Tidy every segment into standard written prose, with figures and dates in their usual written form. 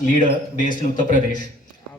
leader based in Uttar Pradesh.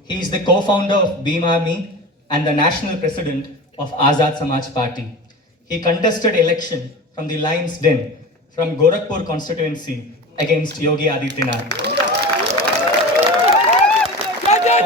He is the co-founder of Bhim Army and the national president of Azad Samaj Party. He contested election from the Lion's Den from Gorakhpur constituency against Yogi Adityanath.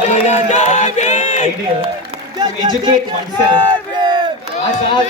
Following the ideal to educate oneself, Azad,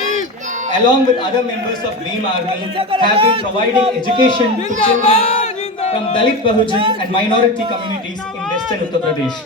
along with other members of Bhim Army, have been providing education to children from Dalit, Bahujan and minority communities in western Uttar Pradesh.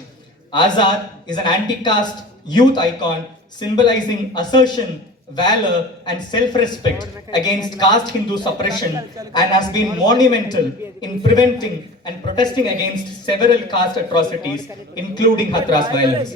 Azad is an anti-caste youth icon symbolizing assertion, valor and self-respect against caste Hindu suppression and has been monumental in preventing and protesting against several caste atrocities, including Hathras violence.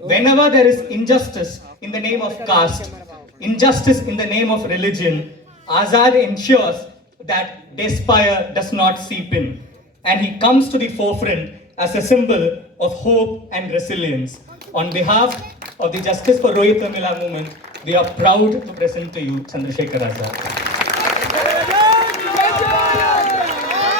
Whenever there is injustice in the name of caste, injustice in the name of religion, Azad ensures that despair does not seep in, and he comes to the forefront as a symbol of hope and resilience. On behalf of the Justice for Rohit Vemula movement, we are proud to present to you Chandrasekhar Azad.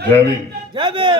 जय भीम। जय भीम।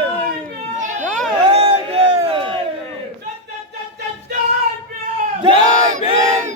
जय भीम।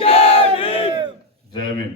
जय भीम।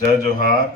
जय जोहार,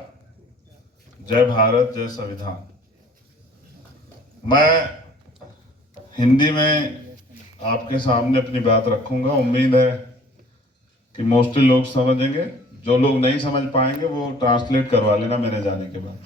जय भारत, जय संविधान। मैं हिंदी में आपके सामने अपनी बात रखूंगा। उम्मीद है कि मोस्टली लोग समझेंगे। जो लोग नहीं समझ पाएंगे वो ट्रांसलेट करवा लेना मेरे जाने के बाद।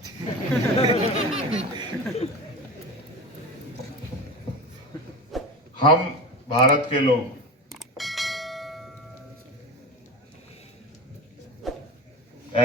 हम भारत के लोग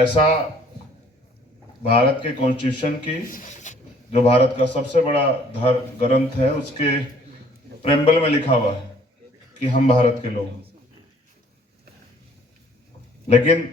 ऐसा भारत के कॉन्स्टिट्यूशन की, जो भारत का सबसे बड़ा ग्रंथ है, उसके प्रेम्बल में लिखा हुआ है कि हम भारत के लोग, लेकिन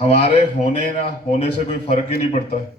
हमारे होने ना होने से कोई फर्क ही नहीं पड़ता है।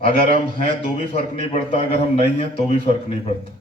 अगर हम हैं तो भी फर्क नहीं पड़ता, अगर हम नहीं हैं तो भी फर्क नहीं पड़ता।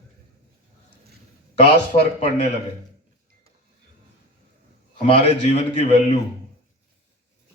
काश फर्क पड़ने लगे। हमारे जीवन की वैल्यू,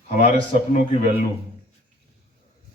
हमारे सपनों की वैल्यू,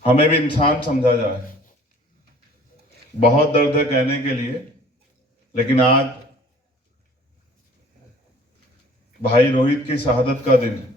हमें भी इंसान समझा जाए। बहुत दर्द है कहने के लिए, लेकिन आज भाई रोहित की शहादत का दिन है।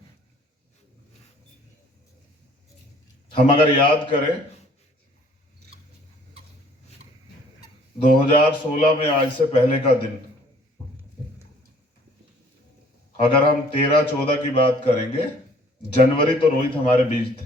हम अगर याद करें 2016 में आज से पहले का दिन, अगर हम 13-14 की बात करेंगे, जनवरी तो रोहित हमारे बीच थे।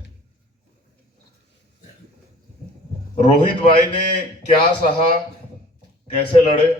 रोहित भाई ने क्या सहा, कैसे लड़े,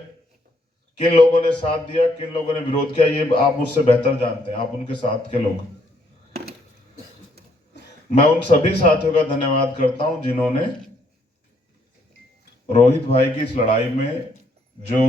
किन लोगों ने साथ दिया, किन लोगों ने विरोध किया, ये आप मुझसे बेहतर जानते हैं, आप उनके साथ के लोग। मैं उन सभी साथियों का धन्यवाद करता हूं जिन्होंने रोहित भाई की इस लड़ाई में, जो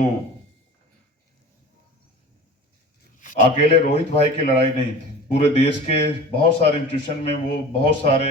अकेले रोहित भाई की लड़ाई नहीं थी, पूरे देश के बहुत सारे इंस्टीट्यूशन में वो बहुत सारे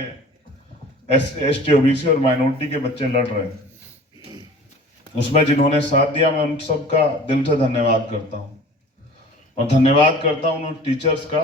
एसटी, ओबीसी और माइनॉरिटी के बच्चे लड़ रहे हैं, उसमें जिन्होंने साथ दिया, मैं उन सबका दिल से धन्यवाद करता हूं। और धन्यवाद करता हूं उन टीचर्स का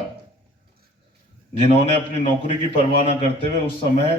जिन्होंने अपनी नौकरी की परवाह न करते हुए उस समय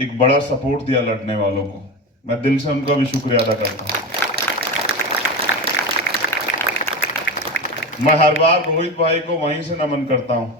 एक बड़ा सपोर्ट दिया लड़ने वालों को। मैं दिल से उनका भी शुक्रिया अदा करता हूं। मैं हर बार रोहित भाई को वहीं से नमन करता हूं,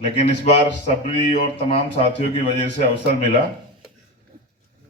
लेकिन इस बार सबरी और तमाम साथियों की वजह से अवसर मिला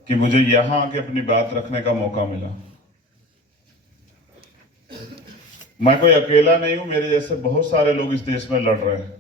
कि मुझे यहां आके अपनी बात रखने का मौका मिला। मैं कोई अकेला नहीं हूं, मेरे जैसे बहुत सारे लोग इस देश में लड़ रहे हैं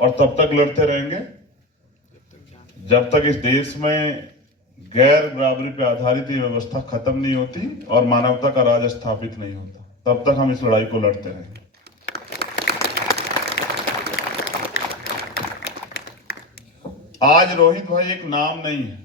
और तब तक लड़ते रहेंगे जब तक इस देश में गैर बराबरी पर आधारित ये व्यवस्था खत्म नहीं होती और मानवता का राज स्थापित नहीं होता, तब तक हम इस लड़ाई को लड़ते रहेंगे। आज रोहित भाई एक नाम नहीं है,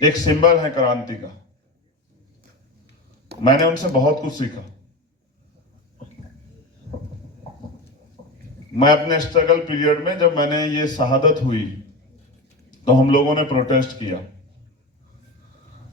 एक सिंबल है क्रांति का। मैंने उनसे बहुत कुछ सीखा। मैं अपने स्ट्रगल पीरियड में जब मैंने ये शहादत हुई तो हम लोगों ने प्रोटेस्ट किया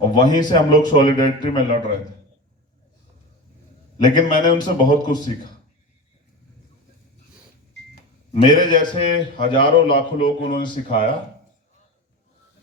और वहीं से हम लोग सॉलिडेरिटी में लड़ रहे थे, लेकिन मैंने उनसे बहुत कुछ सीखा। मेरे जैसे हजारों लाखों लोगों को उन्होंने सिखाया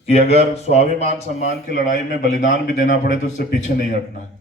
कि अगर स्वाभिमान सम्मान की लड़ाई में बलिदान भी देना पड़े तो उससे पीछे नहीं हटना है।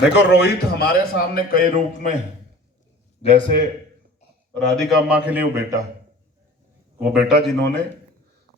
देखो, रोहित हमारे सामने कई रूप में है। जैसे राधिका अम्मा के लिए वो बेटा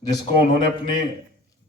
जिसको उन्होंने अपनी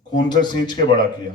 खून से सींच के बड़ा किया,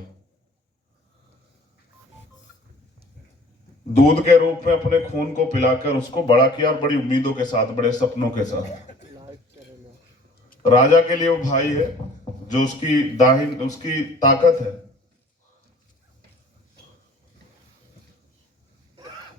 दूध के रूप में अपने खून को पिलाकर उसको बड़ा किया और बड़ी उम्मीदों के साथ, बड़े सपनों के साथ। राजा के लिए वो भाई है जो उसकी ताकत है,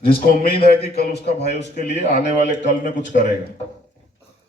जिसको उम्मीद है कि कल उसका भाई उसके लिए आने वाले कल में कुछ करेगा।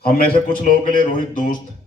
हम में से कुछ लोगों के लिए रोहित दोस्त है,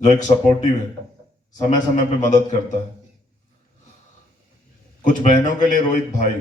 जो एक सपोर्टिव है, समय समय पे मदद करता है। कुछ बहनों के लिए रोहित भाई,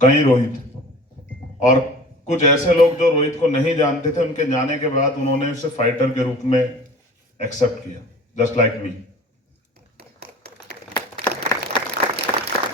कई रोहित, और कुछ ऐसे लोग जो रोहित को नहीं जानते थे, उनके जाने के बाद उन्होंने उसे फाइटर के रूप में एक्सेप्ट किया, जस्ट लाइक मी।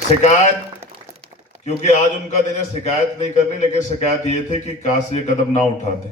शिकायत, क्योंकि आज उनका दिन है, शिकायत नहीं करनी, लेकिन शिकायत ये थी कि काश ये कदम ना उठाते,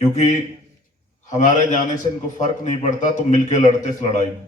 क्योंकि हमारे जाने से इनको फर्क नहीं पड़ता, तो मिलकर लड़ते इस लड़ाई में।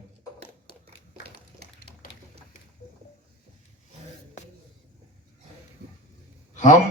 हम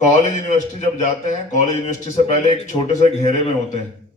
कॉलेज यूनिवर्सिटी जब जाते हैं, कॉलेज यूनिवर्सिटी से पहले एक छोटे से घेरे में होते हैं,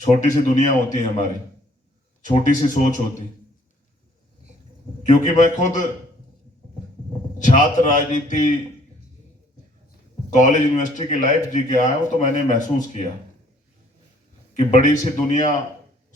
छोटी सी दुनिया होती है हमारी, छोटी सी सोच होती। क्योंकि मैं खुद छात्र राजनीति, कॉलेज यूनिवर्सिटी की लाइफ जी के आया हूं, तो मैंने महसूस किया कि बड़ी सी दुनिया,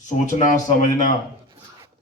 सोचना, समझना,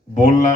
बोलना,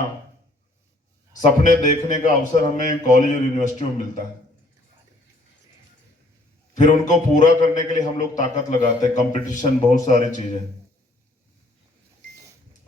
सपने देखने का अवसर हमें कॉलेज और यूनिवर्सिटी में मिलता है। फिर उनको पूरा करने के लिए हम लोग ताकत लगाते हैं, कंपटीशन, बहुत सारी चीजें,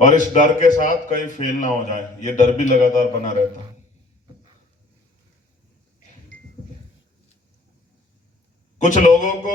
और इस डर के साथ कहीं फेल ना हो जाए, ये डर भी लगातार बना रहता है। कुछ लोगों को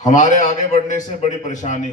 हमारे आगे बढ़ने से बड़ी परेशानी,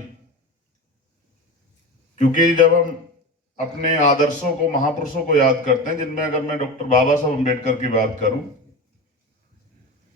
क्योंकि जब हम अपने आदर्शों को, महापुरुषों को याद करते हैं, जिनमें अगर मैं डॉक्टर बाबा साहब अम्बेडकर की बात करूं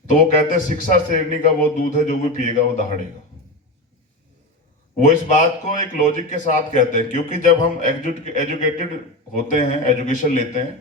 तो वो कहते हैं, शिक्षा शेरनी का वो दूध है, जो भी पिएगा वो दहाड़ेगा। वो इस बात को एक लॉजिक के साथ कहते हैं, क्योंकि जब हम एजुकेटेड होते हैं, एजुकेशन लेते हैं,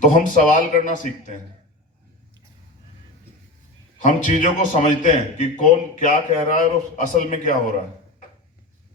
तो हम सवाल करना सीखते हैं, हम चीजों को समझते हैं कि कौन क्या कह रहा है और असल में क्या हो रहा है।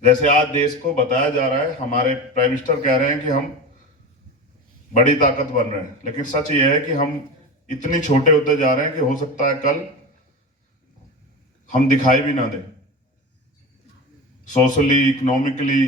जैसे आज देश को बताया जा रहा है, हमारे प्राइम मिनिस्टर कह रहे हैं कि हम बड़ी ताकत बन रहे हैं, लेकिन सच ये है कि हम इतनी छोटे होते जा रहे हैं कि हो सकता है कल हम दिखाई भी ना दें। सोशली, इकोनॉमिकली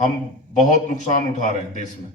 हम बहुत नुकसान उठा रहे हैं देश में।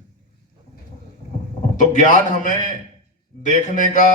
तो ज्ञान हमें देखने का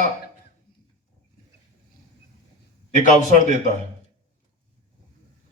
एक अवसर देता है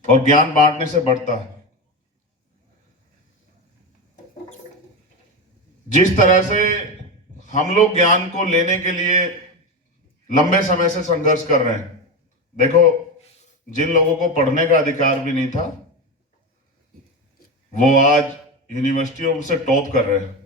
और ज्ञान बांटने से बढ़ता है। जिस तरह से हम लोग ज्ञान को लेने के लिए लंबे समय से संघर्ष कर रहे हैं, देखो, जिन लोगों को पढ़ने का अधिकार भी नहीं था, वो आज यूनिवर्सिटियों से टॉप कर रहे हैं,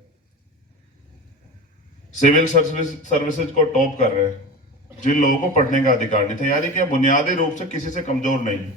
सिविल सर्विसेज को टॉप कर रहे हैं। जिन लोगों को पढ़ने का अधिकार नहीं था, यानी कि बुनियादी रूप से किसी से कमजोर नहीं।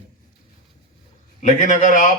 लेकिन अगर आप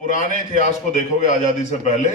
पुराने इतिहास को देखोगे, आजादी से पहले,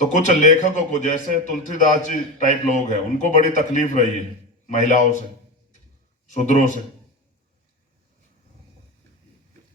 तो कुछ लेखकों को, जैसे तुलसीदास जी टाइप लोग हैं, उनको बड़ी तकलीफ रही है महिलाओं से, शूद्रों से।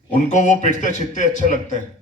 उनको वो पिटते छिटते अच्छे लगते हैं,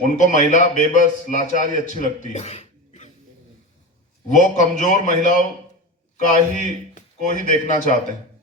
उनको महिला बेबस, लाचारी अच्छी लगती है। वो कमजोर महिलाओं को ही देखना चाहते हैं।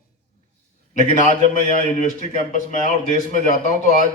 लेकिन आज जब मैं यहाँ यूनिवर्सिटी कैंपस में आया और देश में जाता हूं, तो आज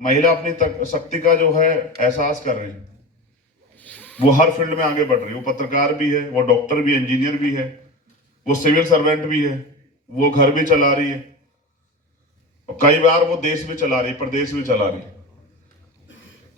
महिला अपनी शक्ति का जो है एहसास कर रही है। वो हर फील्ड में आगे बढ़ रही है। वो पत्रकार भी है, वो डॉक्टर भी, इंजीनियर भी है, वो सिविल सर्वेंट भी है, वो घर भी चला रही है, और कई बार वो देश भी चला रही है, प्रदेश भी चला रही है।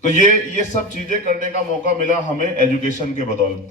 तो ये सब चीजें करने का मौका मिला हमें एजुकेशन के बदौलत।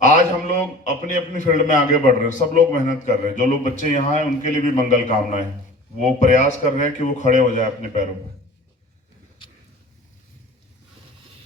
आज हम लोग अपनी अपनी फील्ड में आगे बढ़ रहे हैं, सब लोग मेहनत कर रहे हैं। जो लोग बच्चे यहाँ हैं उनके लिए भी मंगल कामनाएं। वो प्रयास कर रहे हैं कि वो खड़े हो जाए अपने पैरों पर।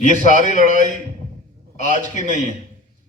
ये सारी लड़ाई आज की नहीं है।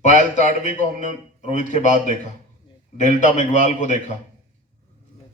पायल ताडवी को हमने रोहित के बाद देखा, डेल्टा मेघवाल को देखा,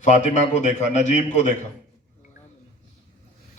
फातिमा को देखा, नजीब को देखा।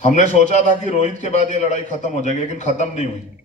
हमने सोचा था कि रोहित के बाद ये लड़ाई खत्म हो जाएगी, लेकिन खत्म नहीं हुई।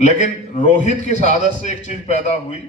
लेकिन रोहित की शहादत से एक चीज पैदा हुई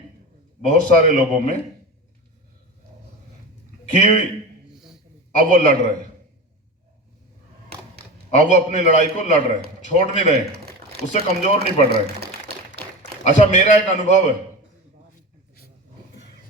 बहुत सारे लोगों में कि अब वो लड़ रहे हैं, अब वो अपनी लड़ाई को लड़ रहे हैं, छोड़ नहीं रहे, उससे कमजोर नहीं पड़ रहे। अच्छा, मेरा एक अनुभव है,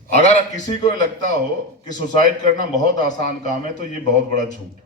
अगर किसी को लगता हो कि सुसाइड करना बहुत आसान काम है तो ये बहुत बड़ा झूठ है।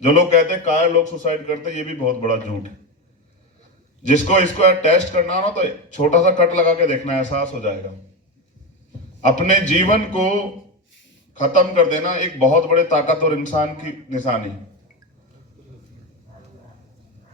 जो लोग कहते हैं कायर लोग सुसाइड करते हैं, ये भी बहुत बड़ा झूठ है। जिसको इसको टेस्ट करना हो ना तो छोटा सा कट लगा के देखना, एहसास हो जाएगा। अपने जीवन को खत्म कर देना एक बहुत बड़े ताकतवर इंसान की निशानी।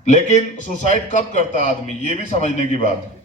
लेकिन सुसाइड कब करता है आदमी, ये भी समझने की बात है।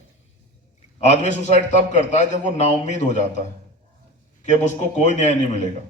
आदमी सुसाइड तब करता है जब वो नाउम्मीद हो जाता है कि अब उसको कोई न्याय नहीं मिलेगा।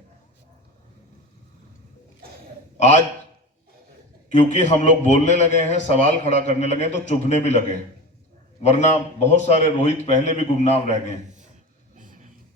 आज क्योंकि हम लोग बोलने लगे हैं, सवाल खड़ा करने लगे हैं, तो चुभने भी लगे, वरना बहुत सारे रोहित पहले भी गुमनाम रह गए।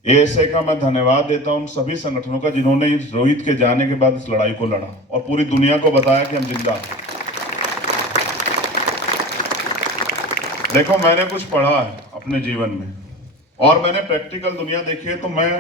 एएसए का मैं धन्यवाद देता हूं उन सभी संगठनों का जिन्होंने इस रोहित के जाने के बाद इस लड़ाई को लड़ा और पूरी दुनिया को बताया कि हम जिंदा हैं। देखो, मैंने कुछ पढ़ा है अपने जीवन में और मैंने प्रैक्टिकल दुनिया देखी है, तो मैं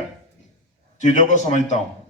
चीजों को समझता हूं।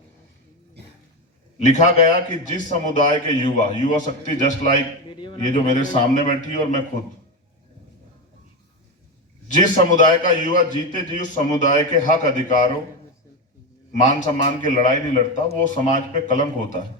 लिखा गया कि जिस समुदाय के युवा शक्ति, जस्ट लाइक ये जो मेरे सामने बैठी और मैं खुद, जिस समुदाय का युवा जीते जी उस समुदाय के हक अधिकारों मान सम्मान की लड़ाई नहीं लड़ता, वो समाज पे कलंक होता है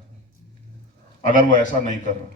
अगर वो ऐसा नहीं कर रहा।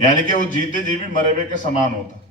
यानी कि वो जीते जी भी मरे हुए के समान होता है।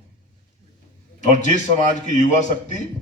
और जिस समाज की युवा शक्ति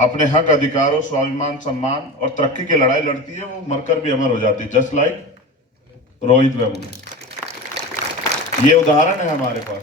अपने हक अधिकारों, स्वाभिमान, सम्मान और तरक्की की लड़ाई लड़ती है, वो मरकर भी अमर हो जाती है, जस्ट लाइक रोहित वेमुला। ये उदाहरण है हमारे पास।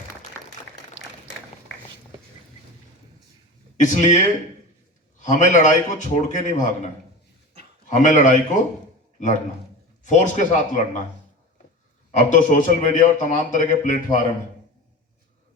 इसलिए हमें लड़ाई को छोड़ के नहीं भागना है, हमें लड़ाई को लड़ना, फोर्स के साथ लड़ना है। अब तो सोशल मीडिया और तमाम तरह के प्लेटफॉर्म है,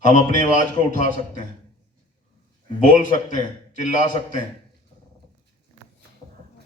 हम अपनी आवाज को उठा सकते हैं, बोल सकते हैं, चिल्ला सकते हैं।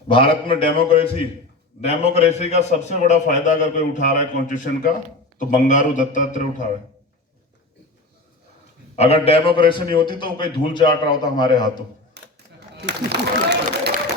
भारत में डेमोक्रेसी का सबसे बड़ा फायदा अगर कोई उठा रहा है कॉन्स्टिट्यूशन का, तो बंगारू दत्तात्रेय उठा रहा है। अगर डेमोक्रेसी नहीं होती तो कोई धूल चाट रहा होता हमारे हाथों।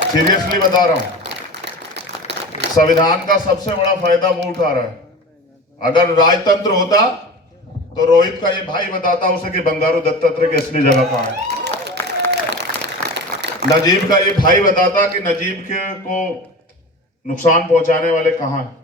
सीरियसली बता रहा हूं, संविधान का सबसे बड़ा फायदा वो उठा रहा है। अगर राजतंत्र होता तो रोहित का ये भाई बताता उसे कि बंगारू दत्तात्रेय की असली जगह कहां है। नजीब का ये भाई बताता कि नजीब को नुकसान पहुंचाने वाले कहां हैं।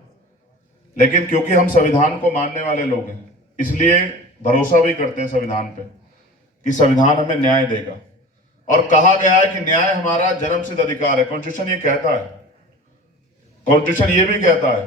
लेकिन क्योंकि हम संविधान को मानने वाले लोग हैं, इसलिए भरोसा भी करते हैं संविधान पे कि संविधान हमें न्याय देगा। और कहा गया है कि न्याय हमारा जन्मसिद्ध अधिकार है। कॉन्स्टिट्यूशन ये कहता है, कॉन्स्टिट्यूशन ये भी कहता है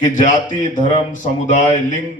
कि जाति, धर्म, समुदाय, लिंग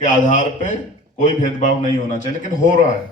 के आधार पे कोई भेदभाव नहीं होना चाहिए। लेकिन हो रहा है,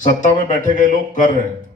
सत्ता में बैठे गए लोग कर रहे हैं।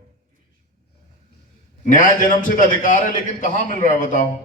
न्याय जन्मसिद्ध अधिकार है, लेकिन कहां मिल रहा है बताओ।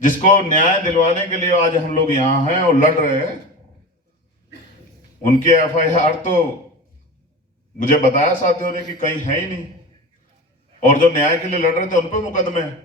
जिसको न्याय दिलवाने के लिए आज हम लोग यहां हैं और लड़ रहे हैं, उनके एफआईआर तो मुझे बताया साथियों ने कि कहीं है ही नहीं, और जो न्याय के लिए लड़ रहे थे उन पर मुकदमे हैं।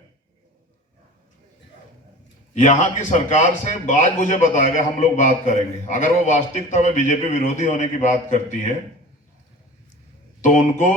यहां की सरकार से आज मुझे बताएगा, हम लोग बात करेंगे, अगर वो वास्तविकता में बीजेपी विरोधी होने की बात करती है तो उनको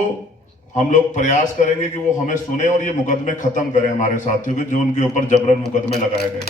हम लोग प्रयास करेंगे कि वो हमें सुने और ये मुकदमे खत्म करें हमारे साथियों के, जो उनके ऊपर जबरन मुकदमे लगाए गए।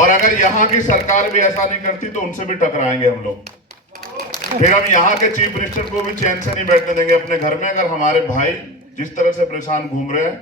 और अगर यहाँ की सरकार भी ऐसा नहीं करती तो उनसे भी टकराएंगे हम लोग। फिर हम यहाँ के चीफ मिनिस्टर को भी चैन से नहीं बैठने देंगे अपने घर में, अगर हमारे भाई जिस तरह से परेशान घूम रहे हैं,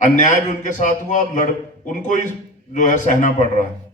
अन्याय भी उनके साथ हुआ और उनको ही जो है सहना पड़ रहा है।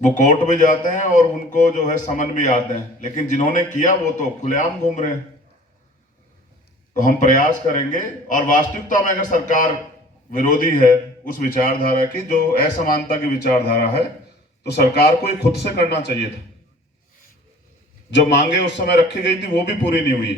वो कोर्ट भी जाते हैं और उनको जो है समन भी आते हैं, लेकिन जिन्होंने किया वो तो खुलेआम घूम रहे हैं। तो हम प्रयास करेंगे। और वास्तविकता में अगर सरकार विरोधी है उस विचारधारा की, जो असमानता की विचारधारा है, तो सरकार को ये खुद से करना चाहिए था। जो मांगे उस समय रखी गई थी वो भी पूरी नहीं हुई।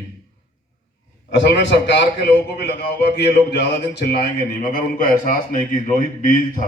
असल में सरकार के लोगों को भी लगा होगा कि ये लोग ज्यादा दिन चिल्लाएंगे नहीं, मगर उनको एहसास नहीं कि रोहित बीज था,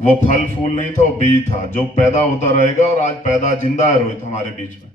वो फल फूल नहीं था, वो बीज था जो पैदा होता रहेगा। और आज पैदा जिंदा है रोहित हमारे बीच में।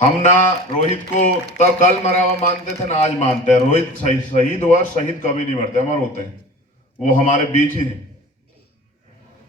हम ना रोहित को तब कल मरा हुआ मानते थे, ना आज मानते हैं। रोहित शहीद हुआ, शहीद कभी नहीं मरते, अमर होते हैं। वो हमारे बीच ही नहीं।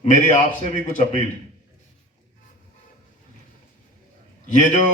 मेरी आपसे भी कुछ अपील, ये जो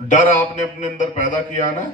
डर आपने अपने अंदर पैदा किया ना,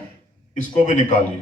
इसको भी निकालिए।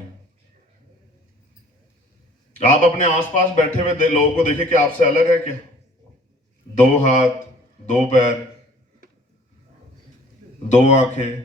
आप अपने आसपास बैठे हुए लोगों को देखिए कि आपसे अलग है क्या? 2 हाथ, 2 पैर, 2 आंखें,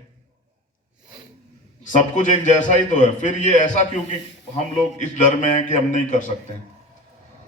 सब कुछ एक जैसा ही तो है। फिर ये ऐसा क्यों कि हम लोग इस डर में हैं कि हम नहीं कर सकते?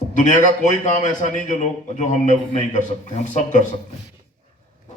दुनिया का कोई काम ऐसा नहीं जो हम नहीं कर सकते, हम सब कर सकते हैं।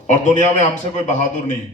और दुनिया में हमसे कोई बहादुर नहीं।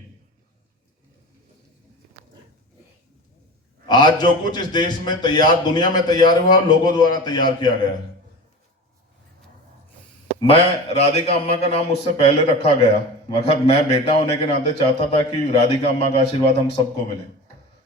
आज जो कुछ इस देश में तैयार, दुनिया में तैयार हुआ, लोगों द्वारा तैयार किया गया है। मैं राधिका अम्मा का नाम मुझसे पहले रखा गया, मगर मैं बेटा होने के नाते चाहता था कि राधिका अम्मा का आशीर्वाद हम सबको मिले।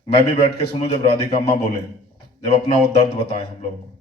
मैं भी बैठ के सुनूं जब राधिका अम्मा बोले, जब अपना वो दर्द बताएं हम लोगों को।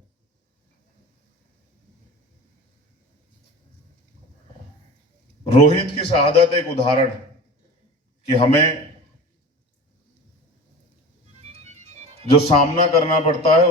रोहित की शहादत एक उदाहरण कि हमें जो सामना करना पड़ता है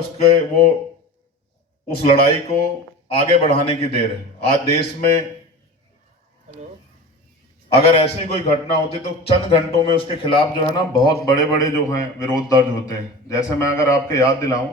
उस लड़ाई को आगे बढ़ाने की देर है। आज देश में अगर ऐसी कोई घटना होती तो चंद घंटों में उसके खिलाफ जो है ना, बहुत बड़े बड़े जो हैं विरोध दर्ज होते हैं। जैसे मैं अगर आपको याद दिलाऊं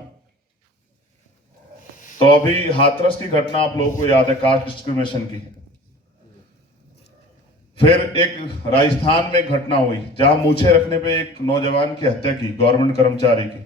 तो अभी हाथरस की घटना आप लोगों को याद है, कास्ट डिस्क्रिमिनेशन की। फिर एक राजस्थान में घटना हुई जहां मूछे रखने पे एक नौजवान की हत्या की, गवर्नमेंट कर्मचारी की।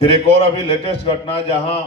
फिर एक और अभी लेटेस्ट घटना जहां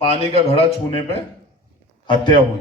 पानी का घड़ा छूने पे हत्या हुई।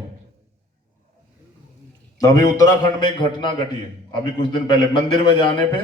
अभी उत्तराखंड में एक घटना घटी है अभी कुछ दिन पहले, मंदिर में जाने पे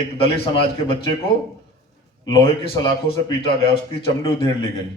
एक दलित समाज के बच्चे को लोहे की सलाखों से पीटा गया, उसकी चमड़ी उधेड़ ली गई।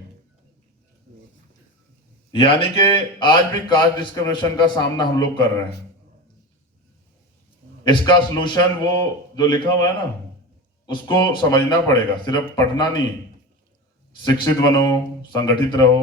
यानी कि आज भी कास्ट डिस्क्रिमिनेशन का सामना हम लोग कर रहे हैं। इसका सलूशन वो जो लिखा हुआ है ना, उसको समझना पड़ेगा, सिर्फ पढ़ना नहीं। शिक्षित बनो, संगठित रहो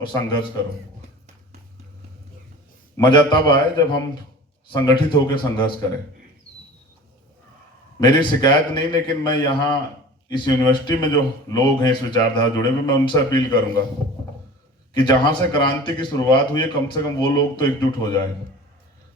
और संघर्ष करो। मजा तब आए जब हम संगठित होकर संघर्ष करें। मेरी शिकायत नहीं, लेकिन मैं यहाँ इस यूनिवर्सिटी में जो लोग हैं इस विचारधारा जुड़े हुए, मैं उनसे अपील करूंगा कि जहां से क्रांति की शुरुआत हुई है, कम से कम वो लोग तो एकजुट हो जाए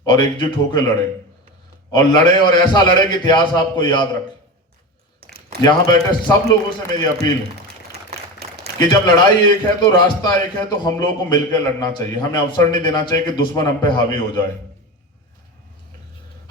और एकजुट होकर लड़े और ऐसा लड़े कि इतिहास आपको याद रखे। यहां बैठे सब लोगों से मेरी अपील है कि जब लड़ाई एक है तो रास्ता एक है, तो हम लोगों को मिलकर लड़ना चाहिए। हमें अवसर नहीं देना चाहिए कि दुश्मन हम पे हावी हो जाए।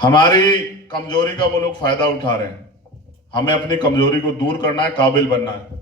हमारी कमजोरी का वो लोग फायदा उठा रहे हैं। हमें अपनी कमजोरी को दूर करना है, काबिल बनना है।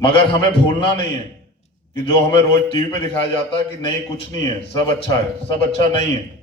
मगर हमें भूलना नहीं है कि जो हमें रोज टीवी पे दिखाया जाता है कि नहीं कुछ नहीं है, सब अच्छा है, सब अच्छा नहीं है।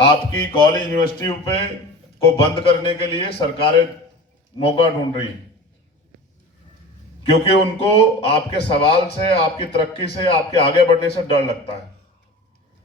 आपकी कॉलेज यूनिवर्सिटी पे को बंद करने के लिए सरकारें मौका ढूंढ रही हैं, क्योंकि उनको आपके सवाल से, आपकी तरक्की से, आपके आगे बढ़ने से डर लगता है।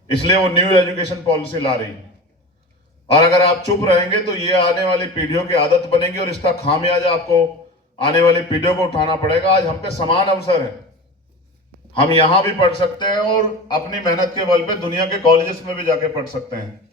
इसलिए वो न्यू एजुकेशन पॉलिसी ला रही है। और अगर आप चुप रहेंगे तो ये आने वाली पीढ़ियों की आदत बनेगी और इसका खामियाजा आपको आने वाली पीढ़ियों को उठाना पड़ेगा। आज हम पे समान अवसर है, हम यहां भी पढ़ सकते हैं और अपनी मेहनत के बल पे दुनिया के कॉलेजेस में भी जाके पढ़ सकते हैं।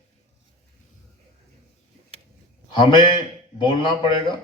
हमें बोलना पड़ेगा,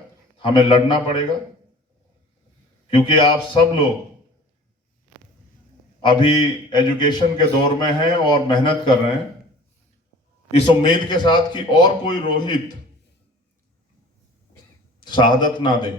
हमें लड़ना पड़ेगा, क्योंकि आप सब लोग अभी एजुकेशन के दौर में हैं और मेहनत कर रहे हैं, इस उम्मीद के साथ कि और कोई रोहित शहादत ना दे,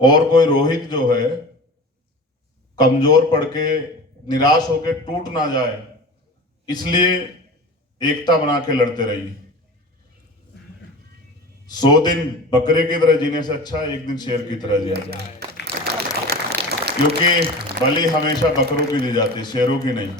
और कोई रोहित जो है कमजोर पड़ के, निराश होकर टूट ना जाए। इसलिए एकता बना के लड़ते रहिए। 100 दिन बकरे की तरह जीने से अच्छा एक दिन शेर की तरह जिया, क्योंकि बलि हमेशा बकरों की दी जाती है, शेरों की नहीं।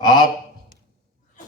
आप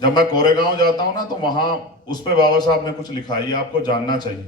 जब मैं कोरेगांव जाता हूं ना तो वहां उस पे बाबा साहब ने कुछ लिखा, ये आपको जानना चाहिए।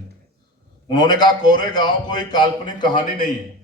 उन्होंने कहा कोरेगांव कोई काल्पनिक कहानी नहीं है।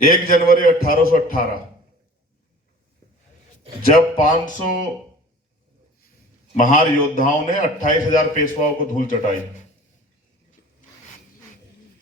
1 जनवरी 1818 जब 500 महान योद्धाओं ने 28,000 पेशवाओं को धूल चटाई,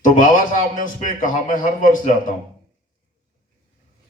तो बाबा साहब ने उस पर कहा, मैं हर वर्ष जाता हूं।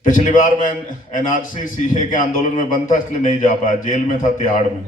पिछली बार मैं एनआरसी सीए के आंदोलन में बंद था, इसलिए नहीं जा पाया, जेल में था तिहाड़ में,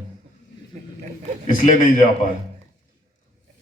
इसलिए नहीं जा पाया।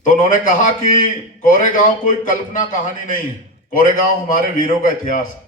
तो उन्होंने कहा कि कोरेगांव कोई कल्पना कहानी नहीं है, कोरेगांव हमारे वीरों का इतिहास है,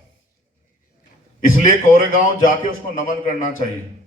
इसलिए कोरेगांव जाके उसको नमन करना चाहिए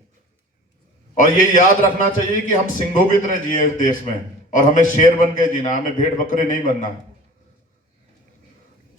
और ये याद रखना चाहिए कि हम सिंहों की तरह जिए इस देश में और हमें शेर बन के जीना, हमें भेड़ बकरी नहीं बनना है।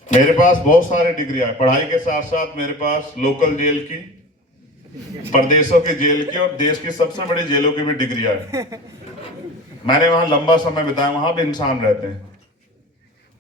मेरे पास बहुत सारे डिग्रियां है, पढ़ाई के साथ साथ मेरे पास लोकल जेल की, प्रदेशों की जेल की और देश की सबसे बड़ी जेलों की भी डिग्रियां है। मैंने वहां लंबा समय बिताया, वहां भी इंसान रहते हैं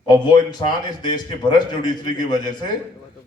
और वो इंसान इस देश की भ्रष्ट जुडिशरी की वजह से,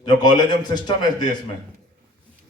जो कॉलेजियम सिस्टम है इस देश में,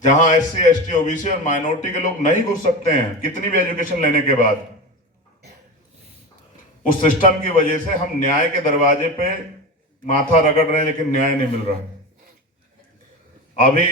जहां SC ST OBC और माइनॉरिटी के लोग नहीं घुस सकते हैं कितनी भी एजुकेशन लेने के बाद, उस सिस्टम की वजह से हम न्याय के दरवाजे पे माथा रगड़ रहे हैं लेकिन न्याय नहीं मिल रहा। अभी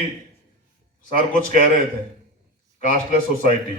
सर कुछ कह रहे थे कास्टलेस सोसाइटी,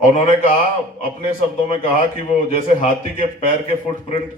और उन्होंने कहा, अपने शब्दों में कहा कि वो जैसे हाथी के पैर के फुटप्रिंट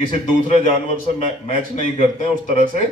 किसी दूसरे जानवर से मैच नहीं करते हैं, उस तरह से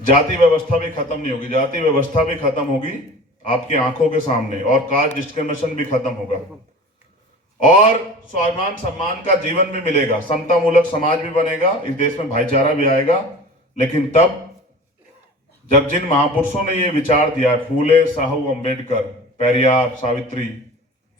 जाति व्यवस्था भी खत्म नहीं होगी। जाति व्यवस्था भी खत्म होगी आपकी आंखों के सामने और कास्ट डिस्क्रिमिनेशन भी खत्म होगा और स्वाभिमान सम्मान का जीवन भी मिलेगा, समता मूलक समाज भी बनेगा, इस देश में भाईचारा भी आएगा। लेकिन तब जब जिन महापुरुषों ने ये विचार दिया, फूले, साहू, अंबेडकर, पेरियार, सावित्री,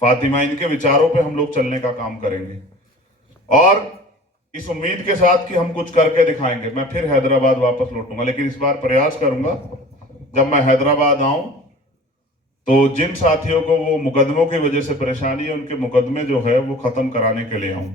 फातिमा, इनके विचारों पे हम लोग चलने का काम करेंगे और इस उम्मीद के साथ कि हम कुछ करके दिखाएंगे। मैं फिर हैदराबाद वापस लौटूंगा, लेकिन इस बार प्रयास करूंगा जब मैं हैदराबाद आऊं तो जिन साथियों को वो मुकदमों की वजह से परेशानी है, उनके मुकदमे जो है वो खत्म कराने के लिए आऊं।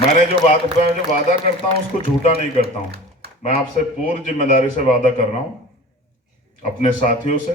मैंने जो वादा करता हूं उसको झूठा नहीं करता हूं। मैं आपसे पूर्ण जिम्मेदारी से वादा कर रहा हूं अपने साथियों से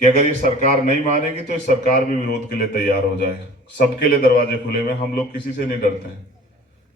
कि अगर ये सरकार नहीं मानेगी तो इस सरकार भी विरोध के लिए तैयार हो जाए। सबके लिए दरवाजे खुले हुए, हम लोग किसी से नहीं डरते हैं,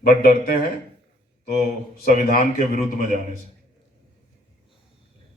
बट डरते हैं तो संविधान के विरुद्ध में जाने से।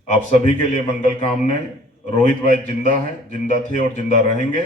आप सभी के लिए मंगल कामनाएं। रोहित भाई जिंदा हैं, जिंदा थे और जिंदा रहेंगे।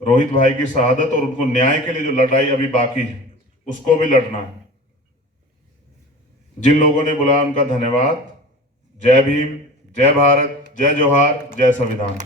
रोहित भाई की शहादत और उनको न्याय के लिए जो लड़ाई अभी बाकी है उसको भी लड़ना है। जिन लोगों ने बुलाया उनका धन्यवाद। जय भीम, जय भारत, जय जोहार, जय संविधान।